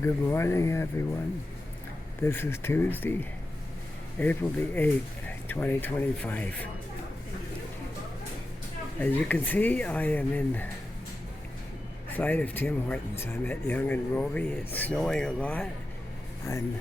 Good morning, everyone. This is Tuesday, April the 8th, 2025. As you can see, I am in sight of Tim Hortons. I'm at Young and Roby. It's snowing a lot. I'm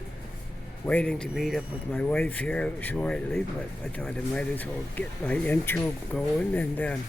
waiting to meet up with my wife here shortly, but I thought I might as well get my intro going. And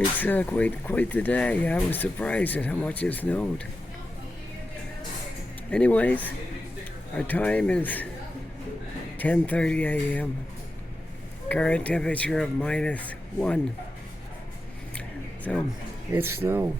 it's quite the day. I was surprised at how much it snowed. Anyways, our time is 10:30 a.m. Current temperature of -1. So it's snow.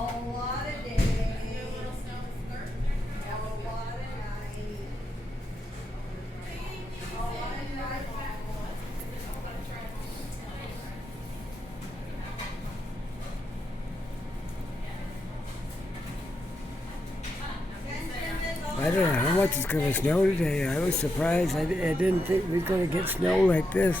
I don't know how much it's going to snow today. I was surprised. I didn't think we were going to get snow like this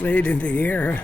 late in the year.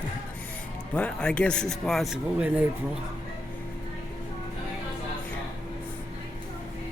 But I guess it's possible in April.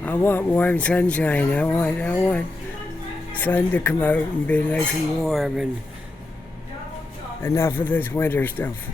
I want warm sunshine. I want sun to come out and be nice and warm, and enough of this winter stuff.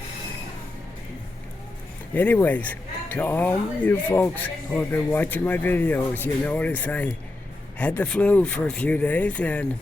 Anyways, to all you folks who have been watching my videos, you notice I had the flu for a few days, and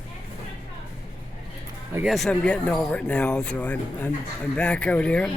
I guess I'm getting over it now. So I'm back out here.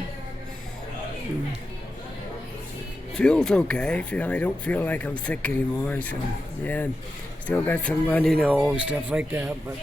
Feels okay. I don't feel like I'm sick anymore. So yeah, still got some runny nose, stuff like that. But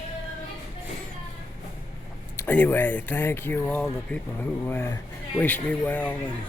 anyway, thank you all the people who wish me well and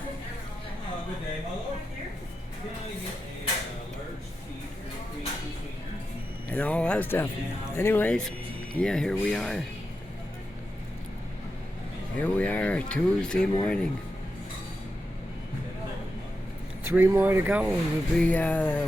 all that stuff. Anyways, yeah, here we are. Here we are, Tuesday morning. 3 more to go. It'll be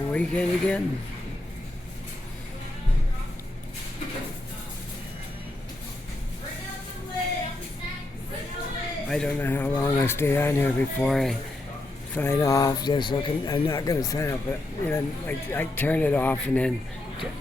weekend again. I don't know how long I'll stay on here before I sign off. Just looking. I'm not going to sign up, but I turn it off and then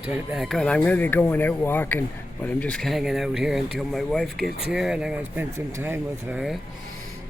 turn it back on. I'm going to be going out walking, but I'm just hanging out here until my wife gets here, and I'm going to spend some time with her.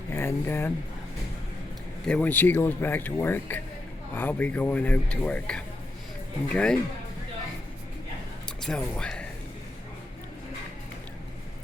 And then when she goes back to work, I'll be going out to work. Okay? So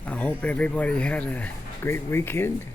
I hope everybody had a great weekend.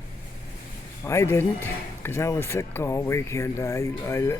I didn't, because I was sick all weekend. I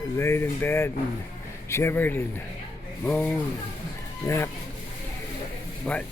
laid in bed and shivered and moaned and napped. But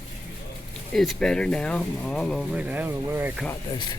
it's better now. I'm all over it. I don't know where I caught this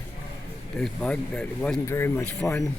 bug, but it wasn't very much fun.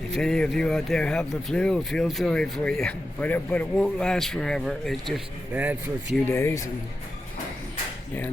If any of you out there have the flu, I feel sorry for you. But it won't last forever. It's just bad for a few days, and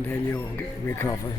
then you'll recover.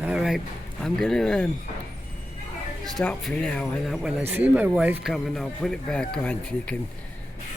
All right, I'm going to stop for now. And when I see my wife coming, I'll put it back on so you can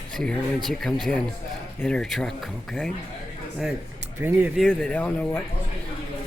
see her when she comes in her truck, okay? For any of you that don't know what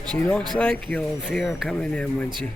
she looks like, you'll see her coming in when she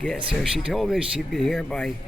gets here. She told me she'd be here by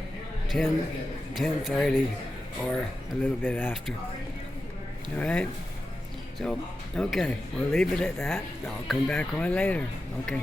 10:30 or a little bit after. All right? So, okay, we'll leave it at that. I'll come back on later. Okay.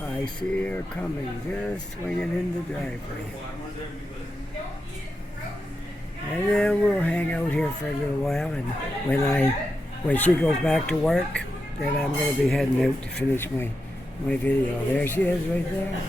I see her coming, just swinging in the driveway. And then we'll hang out here for a little while, and when she goes back to work, then I'm going to be heading out to finish my video. There she is right there.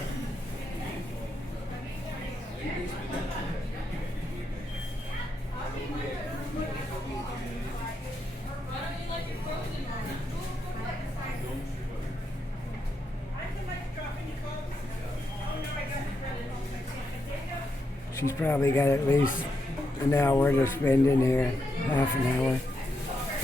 She's probably got at least an hour to spend in here, half an hour.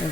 She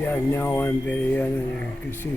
doesn't know I'm videoing her because she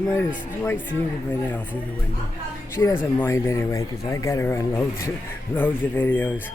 might see everybody now through the window. She doesn't mind anyway because I got her on loads of videos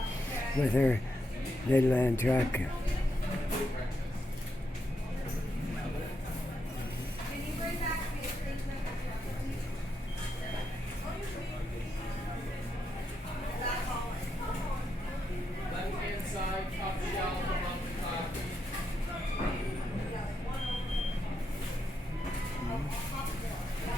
with her Midland truck.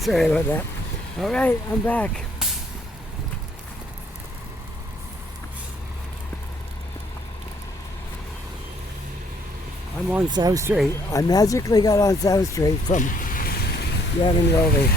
Sorry about that. All right, I'm back. I'm on South Street. I magically got on South Street from Yavin Road.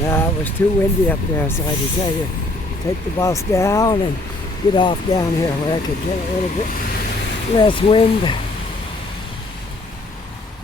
Now it was too windy up there, so I decided to take the bus down and get off down here where I could get a little bit less wind.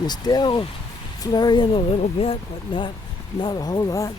You're still flurrying a little bit, but not a whole lot.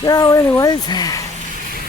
So anyways,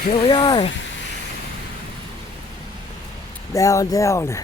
here we are. Downtown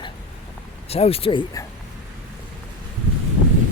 South Street.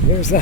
There's a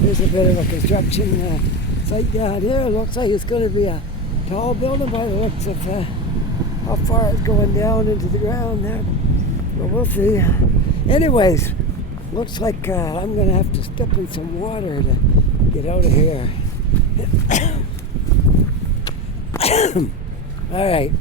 bit of a construction site down here. It looks like it's going to be a tall building by the looks of how far it's going down into the ground there. Well, we'll see. Anyways, looks like I'm going to have to step in some water to get out of here. All right.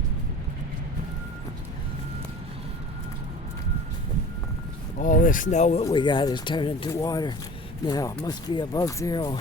All this snow that we got is turned into water now. It must be above zero.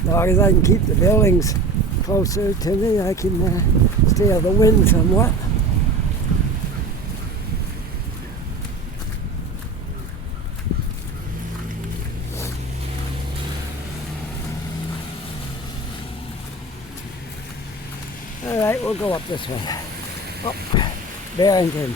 As long as I can keep the buildings closer to me, I can stay out of the wind somewhat. All right, we'll go up this way. Up Barrington.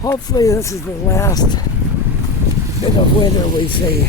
Hopefully this is the last bit of winter we see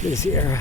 this year.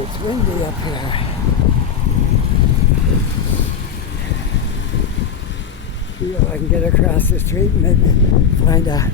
It's windy up here. See if I can get across the street and maybe find a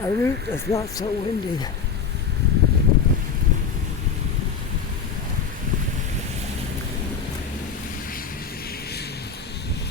route that's not so windy.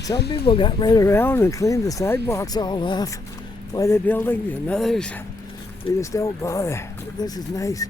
Some people got right around and cleaned the sidewalks all off why they're building. And others, they just don't bother. But this is nice.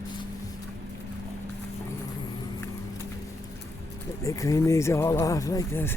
They clean these all off like this.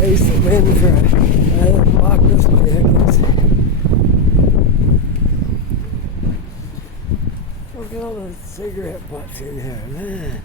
Face the wind for another block this way, I guess. Look at all the cigarette butts in here, man.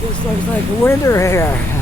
This looks like winter here.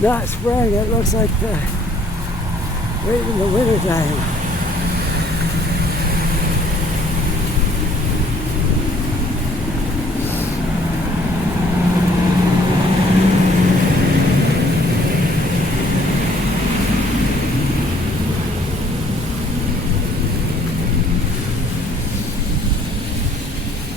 Not spring, it looks like right in the winter time.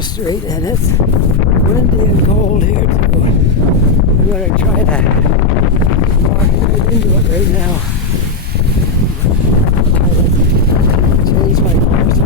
Street, and it's windy and cold here too. I'm going to try to walk right into it right now. Change my course.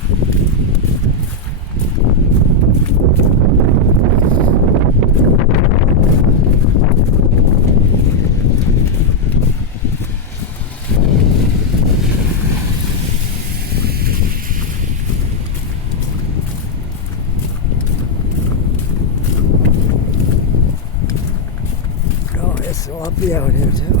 So I'll be out here too.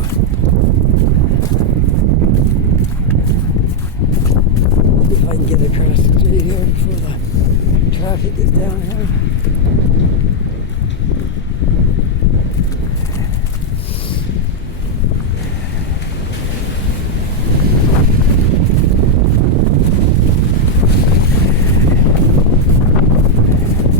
If I can get across the street here before the traffic is down here.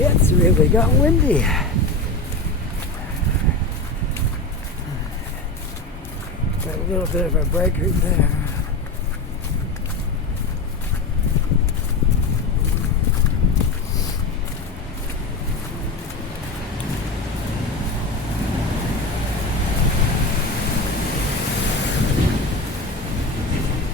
It's really got windy. Got a little bit of a break right there.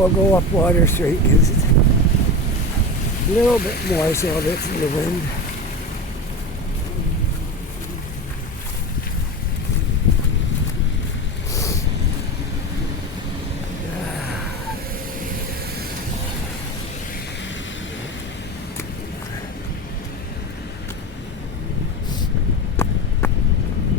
we'll go up Water Street because it's a little bit more so it's in the wind.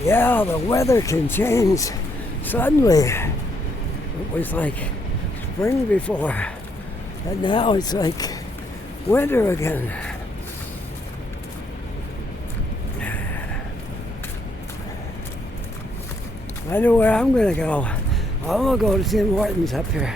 Yeah, the weather can change suddenly. It was like spring before, and now it's like winter again. I know where I'm gonna go. I'm gonna go to Tim Hortons up here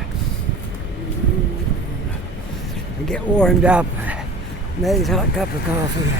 and get warmed up. Nice hot cup of coffee.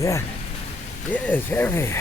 Yeah, it is heavy.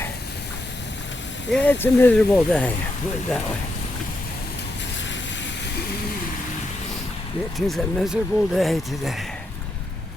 Yeah, it's a miserable day, put it that way. It is a miserable day today.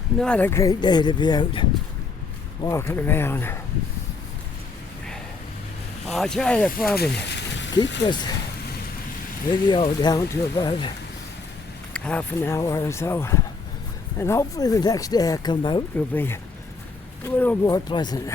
Not a great day to be out walking around. I'll try to probably keep this video down to about half an hour or so. And hopefully the next day I come out will be a little more pleasant.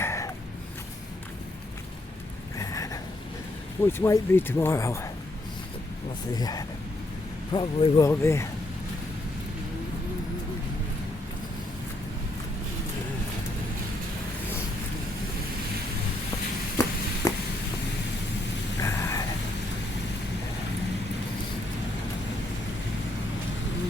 Which might be tomorrow. We'll see. Probably will be.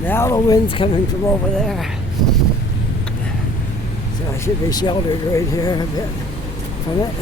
Now the wind's coming from over there. So I should be sheltered right here a bit from it.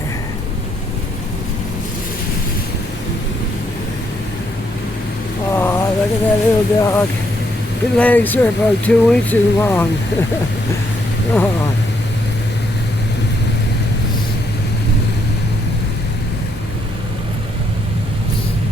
Oh, look at that little dog. His legs are about 2 inches long. Oh.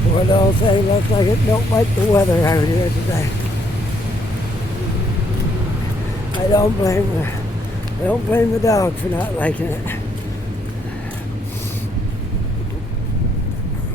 Poor little thing looks like it don't like the weather out here today. I don't blame the dog for not liking it.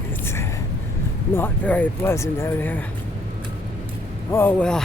It's not very pleasant out here. Oh well.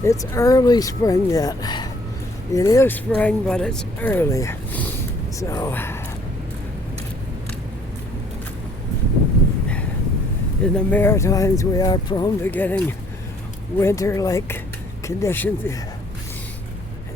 It's early spring yet. It is spring, but it's early. So, in the Maritimes, we are prone to getting winter-like conditions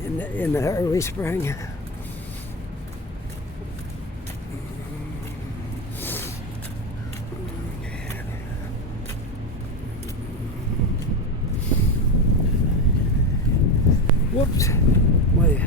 in the early spring. Whoops, my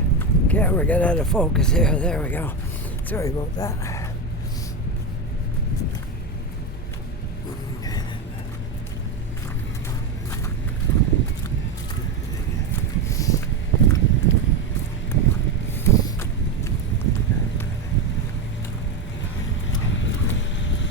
camera got out of focus here. There we go. Sorry about that.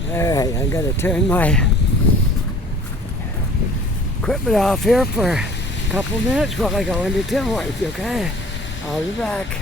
Alright, I'm going to turn my equipment off here for a couple minutes while I go into Tim Hortons, okay? I'll be back.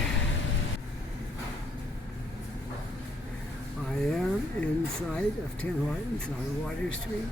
I am inside of Tim Hortons on Water Street.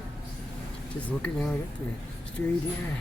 Just looking out at the street here.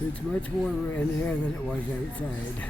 It's much warmer in here than it was outside.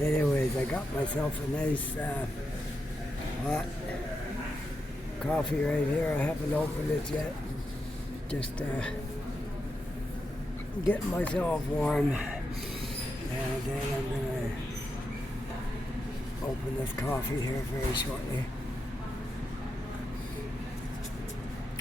Anyways, I got myself a nice hot coffee right here. I haven't opened it yet. Just getting myself warm. And then I'm going to open this coffee here very shortly.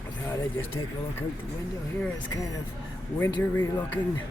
I thought I'd just take a look out the window here. It's kind of wintry looking.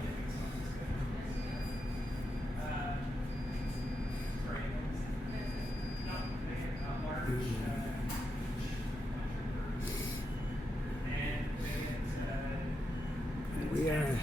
We are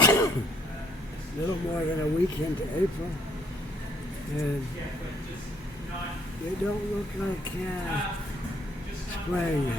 a little more than a week into April, and they don't look like spring,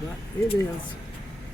but it is.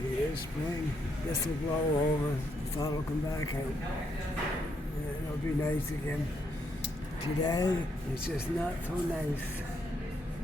It is spring. This will blow over. The sun will come back out. And it'll be nice again. Today, it's just not so nice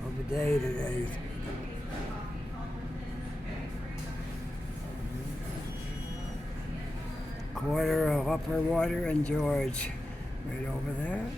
of a day today. Quarter of Upper Water and George, right over there.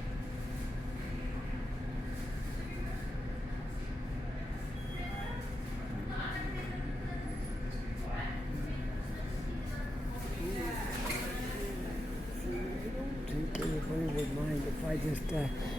Anybody would mind if I just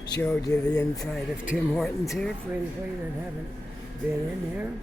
showed you the inside of Tim Hortons here for anybody that haven't been in here.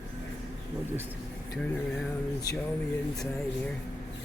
We'll just turn around and show the inside here.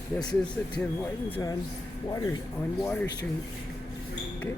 This is the Tim Hortons on Water Street. Okay.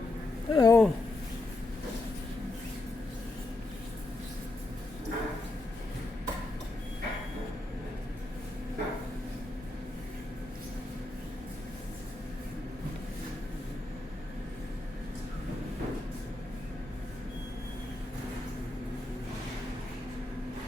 Hello.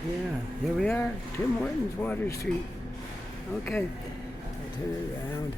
Yeah, here we are, Tim Hortons, Water Street. Okay, I'll turn it around.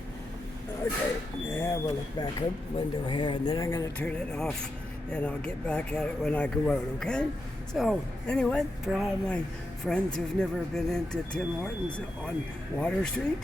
Okay, yeah, we'll look back up the window here, and then I'm going to turn it off, and I'll get back at it when I go out, okay? So, anyway, for all my friends who've never been into Tim Hortons on Water Street,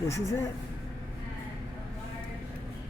this is it.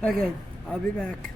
Okay, I'll be back.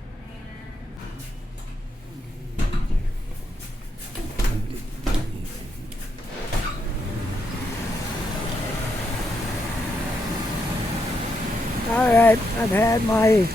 All right, I've had my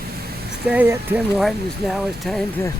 stay at Tim Hortons. Now it's time to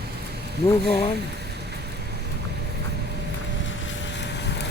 move on.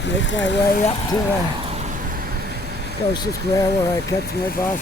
Make my way up to Scotia Square where I catch my bus.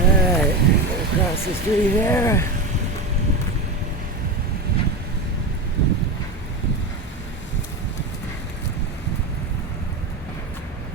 All right, go across the street here.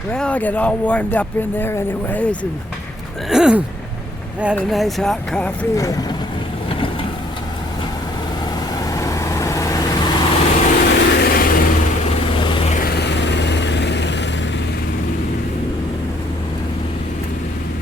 Well, I get all warmed up in there anyways, and had a nice hot coffee.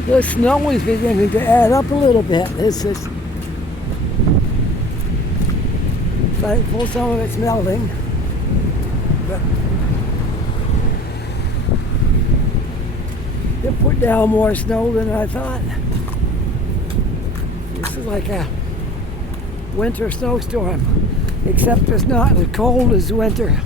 The snow is beginning to add up a little bit. It's just thankful some of it's melting. But it put down more snow than I thought. This is like a winter snowstorm, except it's not as cold as winter,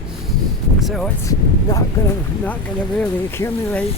so it's not gonna really accumulate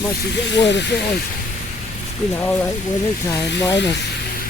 much as it would if it was, like wintertime,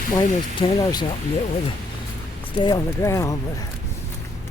minus 10 or something. It would stay on the ground, but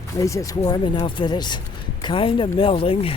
at least it's warm enough that it's kind of melting.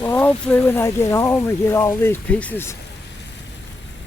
Well, hopefully when I get home and get all these pieces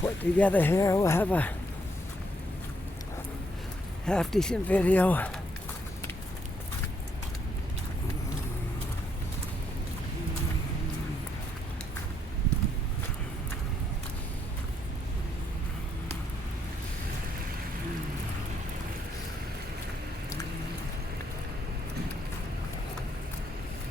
put together here, we'll have a half-decent video.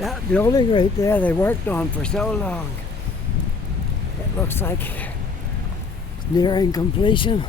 That building right there they worked on for so long. It looks like it's nearing completion.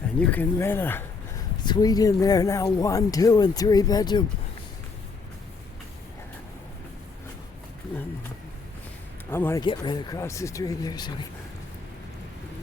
And you can rent a suite in there now, 1, 2, and 3 bedroom. And I'm gonna get right across the street here so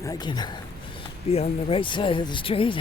I can be on the right side of the street.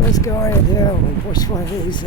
Let's go right here and push one of these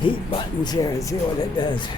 heat buttons here and see what it does.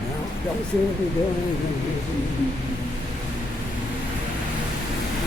No, don't seem to be doing anything.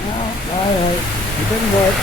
Oh, alright, it didn't work.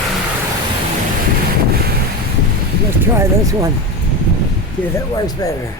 Let's try this one. See if that works better.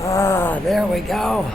Ah, there we go.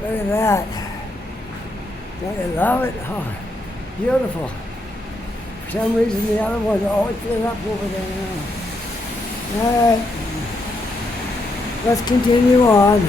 Look at that. Don't you love it? Oh, beautiful. For some reason, the other one's always lit up over there now. All right. Let's continue on.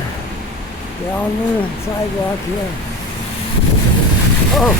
Down the sidewalk here. Oh!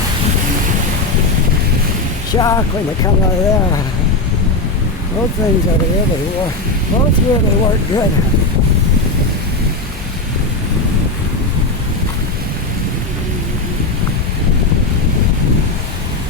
Shock when they come out of there. Those things are really work. Both really work good.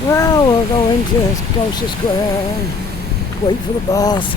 Well, we'll go into Scotia Square and wait for the bus.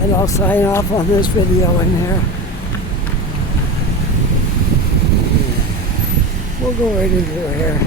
And I'll sign off on this video in here. We'll go right into here,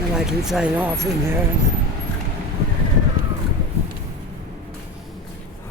and I can sign off in here.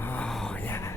Oh, yeah.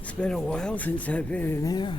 It's been a while since I've been in here.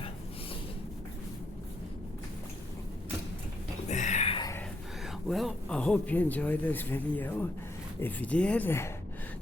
Well, I hope you enjoyed this video. If you did,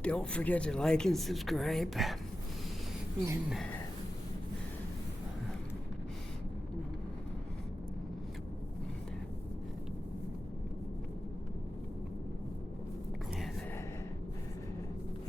don't forget to like and subscribe.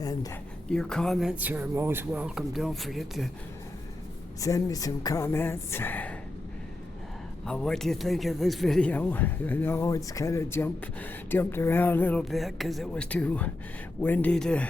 And your comments are most welcome. Don't forget to send me some comments on what you think of this video. I know it's kind of jumped around a little bit because it was too windy to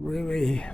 really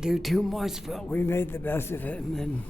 do too much, but we made the best of it. And then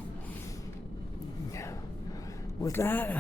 with that,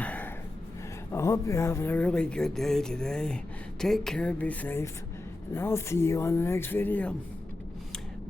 I hope you're having a really good day today. Take care, be safe, and I'll see you on the next video.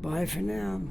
Bye for now.